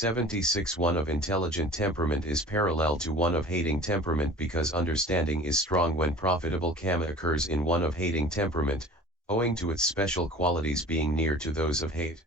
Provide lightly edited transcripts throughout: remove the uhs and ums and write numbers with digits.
76 One of intelligent temperament is parallel to one of hating temperament because understanding is strong when profitable karma occurs in one of hating temperament, owing to its special qualities being near to those of hate.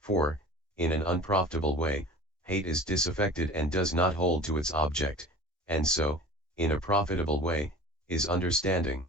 4. In an unprofitable way, hate is disaffected and does not hold to its object, and so, in a profitable way, is understanding.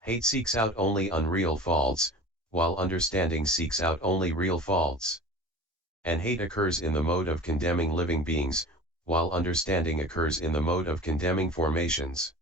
Hate seeks out only unreal faults, while understanding seeks out only real faults. And hate occurs in the mode of condemning living beings, while understanding occurs in the mode of condemning formations.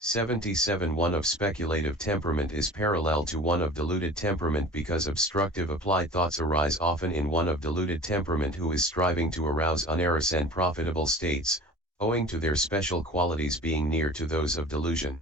77 One of speculative temperament is parallel to one of deluded temperament because obstructive applied thoughts arise often in one of deluded temperament who is striving to arouse unerrous and profitable states, owing to their special qualities being near to those of delusion.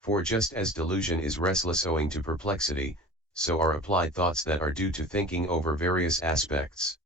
For just as delusion is restless owing to perplexity, so are applied thoughts that are due to thinking over various aspects.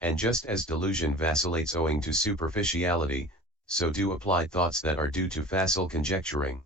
And just as delusion vacillates owing to superficiality, so do applied thoughts that are due to facile conjecturing.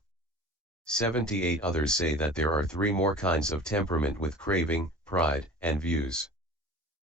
78 Others say that there are three more kinds of temperament with craving, pride, and views.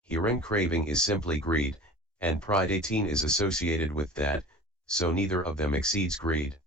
Herein craving is simply greed, and pride 18 is associated with that, so neither of them exceeds greed.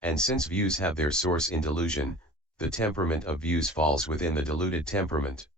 And since views have their source in delusion, the temperament of views falls within the deluded temperament.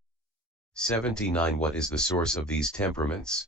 79 What is the source of these temperaments?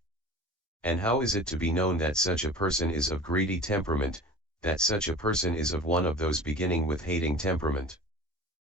And how is it to be known that such a person is of greedy temperament, that such a person is of one of those beginning with hating temperament?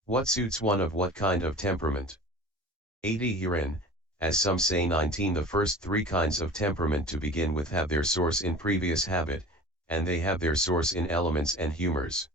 What suits one of what kind of temperament? 80 Herein, as some say 19 The first three kinds of temperament to begin with have their source in previous habit, and they have their source in elements and humors.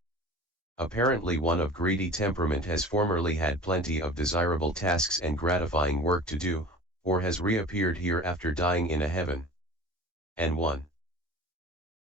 Apparently one of greedy temperament has formerly had plenty of desirable tasks and gratifying work to do, or has reappeared here after dying in a heaven. And one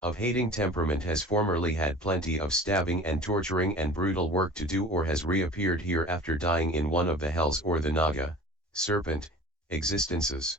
of hating temperament has formerly had plenty of stabbing and torturing and brutal work to do or has reappeared here after dying in one of the hells or the naga, serpent, existences.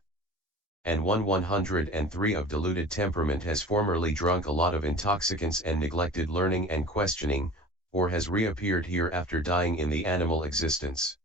And 103 of deluded temperament has formerly drunk a lot of intoxicants and neglected learning and questioning, or has reappeared here after dying in the animal existence.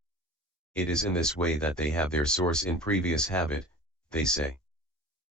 It is in this way that they have their source in previous habit, they say.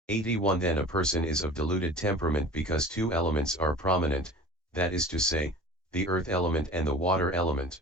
81 Then a person is of deluded temperament because two elements are prominent, that is to say, the earth element and the water element.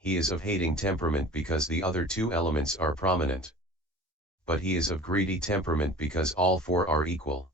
He is of hating temperament because the other two elements are prominent. But he is of greedy temperament because all four are equal.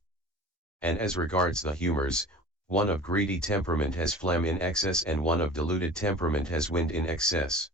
And as regards the humors, one of greedy temperament has phlegm in excess and one of deluded temperament has wind in excess.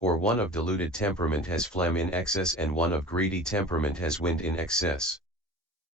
Or one of deluded temperament has phlegm in excess and one of greedy temperament has wind in excess.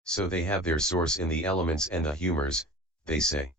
So they have their source in the elements and the humors, they say.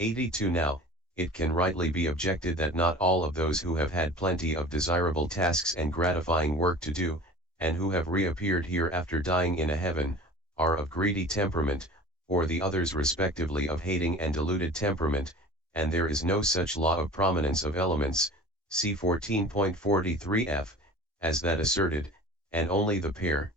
82 Now, it can rightly be objected that not all of those who have had plenty of desirable tasks and gratifying work to do, and who have reappeared here after dying in a heaven, are of greedy temperament, or the others respectively of hating and deluded temperament, and there is no such law of prominence of elements, see 14.43f, as that asserted, and only the pair,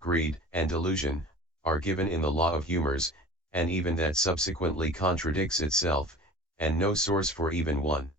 greed and delusion, are given in the law of humors, and even that subsequently contradicts itself, and no source for even one.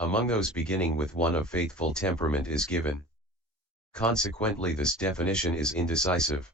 Among those beginning with one of faithful temperament is given. Consequently this definition is indecisive.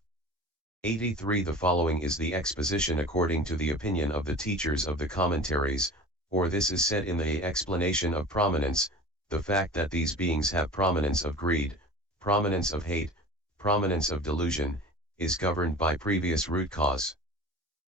83 The following is the exposition according to the opinion of the teachers of the commentaries, or this is said in the explanation of prominence, the fact that these beings have prominence of greed, prominence of hate, prominence of delusion, is governed by previous root cause.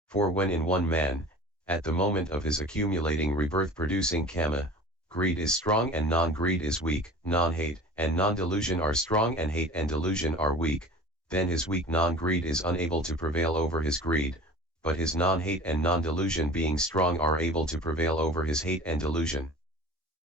For when in one man, at the moment of his accumulating rebirth producing karma, greed is strong and non-greed is weak, non-hate and non-delusion are strong and hate and delusion are weak, then his weak non-greed is unable to prevail over his greed, but his non-hate and non-delusion being strong are able to prevail over his hate and delusion.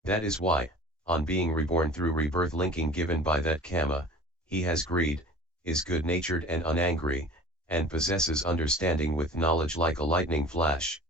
That is why, on being reborn through rebirth linking given by that karma, he has greed, is good-natured and unangry, and possesses understanding with knowledge like a lightning flash.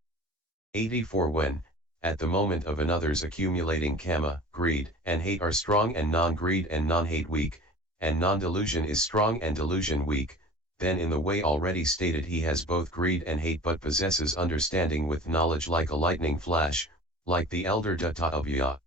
84 When, at the moment of another's accumulating karma, greed and hate are strong and non-greed and non-hate weak, and non-delusion is strong and delusion weak, then in the way already stated he has both greed and hate but possesses understanding with knowledge like a lightning flash, like the elder Datta Abhya.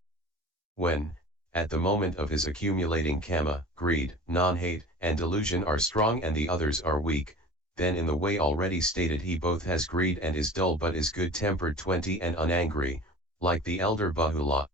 When, at the moment of his accumulating kama, greed, non-hate, and delusion are strong and the others are weak, then in the way already stated he both has greed and is dull but is good-tempered 20 and unangry, like the elder Bahula.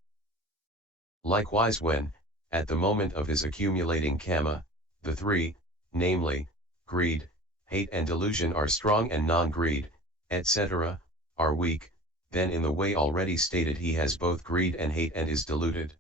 Likewise when, at the moment of his accumulating kama, the three, namely, greed, hate and delusion are strong and non-greed, etc., are weak, then in the way already stated he has both greed and hate and is deluded.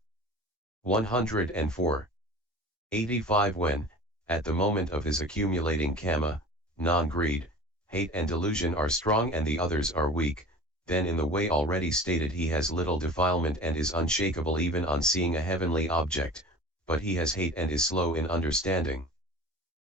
104. 85 when, at the moment of his accumulating kama, non-greed, hate and delusion are strong and the others are weak, then in the way already stated he has little defilement and is unshakable even on seeing a heavenly object, but he has hate and is slow in understanding.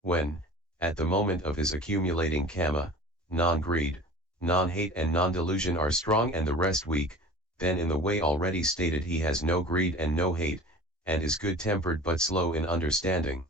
When, at the moment of his accumulating kama, non-greed, non-hate and non-delusion are strong and the rest weak, then in the way already stated he has no greed and no hate, and is good-tempered but slow in understanding.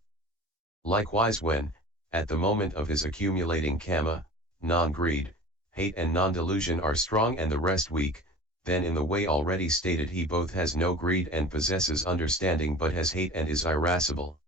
Likewise when, at the moment of his accumulating kama, non-greed, hate and non-delusion are strong and the rest weak, then in the way already stated he both has no greed and possesses understanding but has hate and is irascible.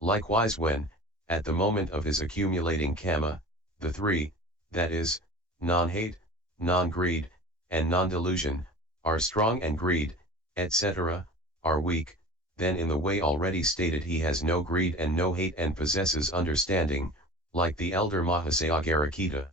Likewise when, at the moment of his accumulating kama, the three, that is, non-hate, non-greed, and non-delusion, are strong and greed, etc., are weak, then in the way already stated he has no greed and no hate and possesses understanding, like the elder Mahasayagarakita.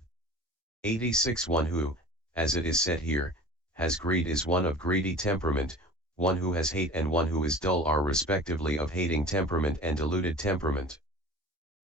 86 One who, as it is said here, has greed is one of greedy temperament, one who has hate and one who is dull are respectively of hating temperament and deluded temperament.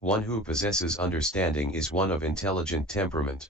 One who possesses understanding is one of intelligent temperament.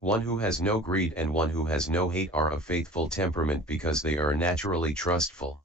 One who has no greed and one who has no hate are of faithful temperament because they are naturally trustful.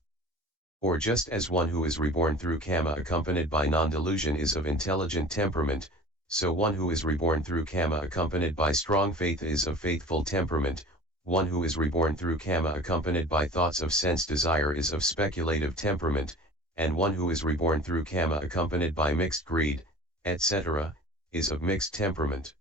Or just as one who is reborn through kama accompanied by non-delusion is of intelligent temperament, so one who is reborn through kama accompanied by strong faith is of faithful temperament, one who is reborn through kama accompanied by thoughts of sense desire is of speculative temperament, and one who is reborn through kama accompanied by mixed greed, etc., is of mixed temperament.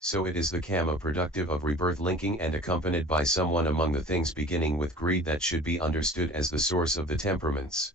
So it is the kama productive of rebirth linking and accompanied by someone among the things beginning with greed that should be understood as the source of the temperaments.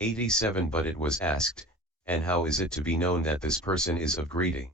87 But it was asked, and how is it to be known that this person is of greedy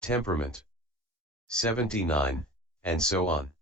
temperament? 79, and so on.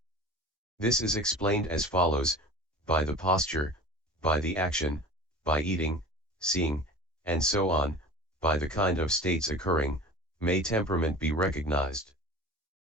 This is explained as follows: by the posture, by the action, by eating, seeing, and so on, by the kind of states occurring, may temperament be recognized.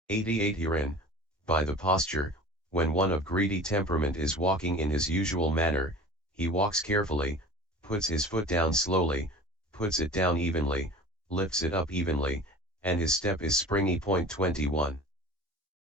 88 Herein, by the posture, when one of greedy temperament is walking in his usual manner, he walks carefully, puts his foot down slowly, puts it down evenly, lifts it up evenly, and his step is springy. 21.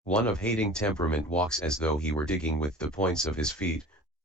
One of hating temperament walks as though he were digging with the points of his feet,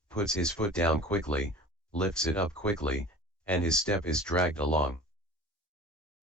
puts his foot down quickly, lifts it up quickly, and his step is dragged along.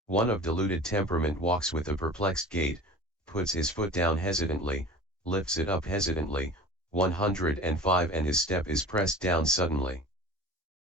One of deluded temperament walks with a perplexed gait, puts his foot down hesitantly, lifts it up hesitantly. 105 And his step is pressed down suddenly.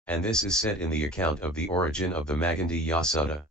And this is said in the account of the origin of the Magandiya Sutta.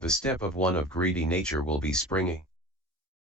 The step of one of greedy nature will be springy.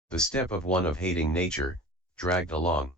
The step of one of hating nature, dragged along.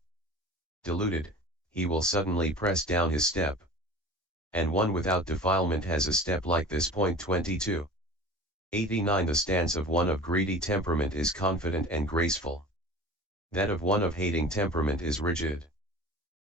Deluded, he will suddenly press down his step. And one without defilement has a step like this. 22. 89 The stance of one of greedy temperament is confident and graceful. That of one of hating temperament is rigid.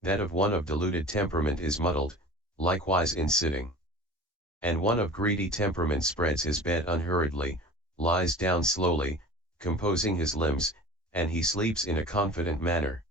That of one of deluded temperament is muddled, likewise in sitting. And one of greedy temperament spreads his bed unhurriedly, lies down slowly, composing his limbs, and he sleeps in a confident manner.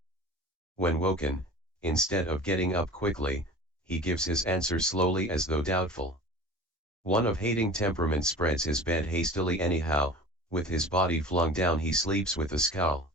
When woken, instead of getting up quickly, he gives his answer slowly as though doubtful. One of hating temperament spreads his bed hastily anyhow, with his body flung down he sleeps with a scowl.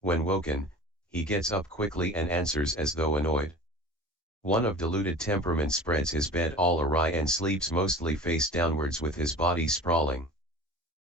When woken, he gets up quickly and answers as though annoyed. One of deluded temperament spreads his bed all awry and sleeps mostly face downwards with his body sprawling.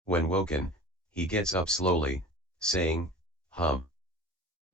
When woken, he gets up slowly, saying, hum.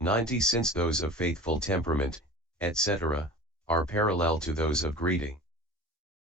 90 Since those of faithful temperament, etc., are parallel to those of greedy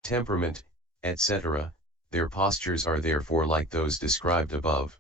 temperament, etc., their postures are therefore like those described above.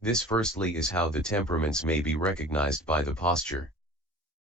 This firstly is how the temperaments may be recognized by the posture.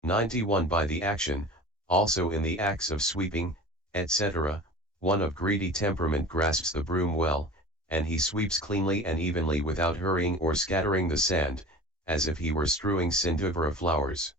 91 By the action, Also in the acts of sweeping, etc., one of greedy temperament grasps the broom well, and he sweeps cleanly and evenly without hurrying or scattering the sand, as if he were strewing sinduvara flowers.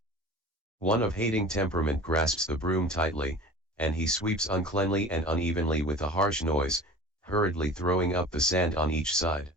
One of hating temperament grasps the broom tightly, and he sweeps uncleanly and unevenly with a harsh noise, hurriedly throwing up the sand on each side.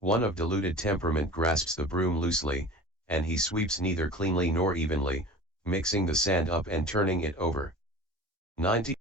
One of deluded temperament grasps the broom loosely, and he sweeps neither cleanly nor evenly, mixing the sand up and turning it over. 90.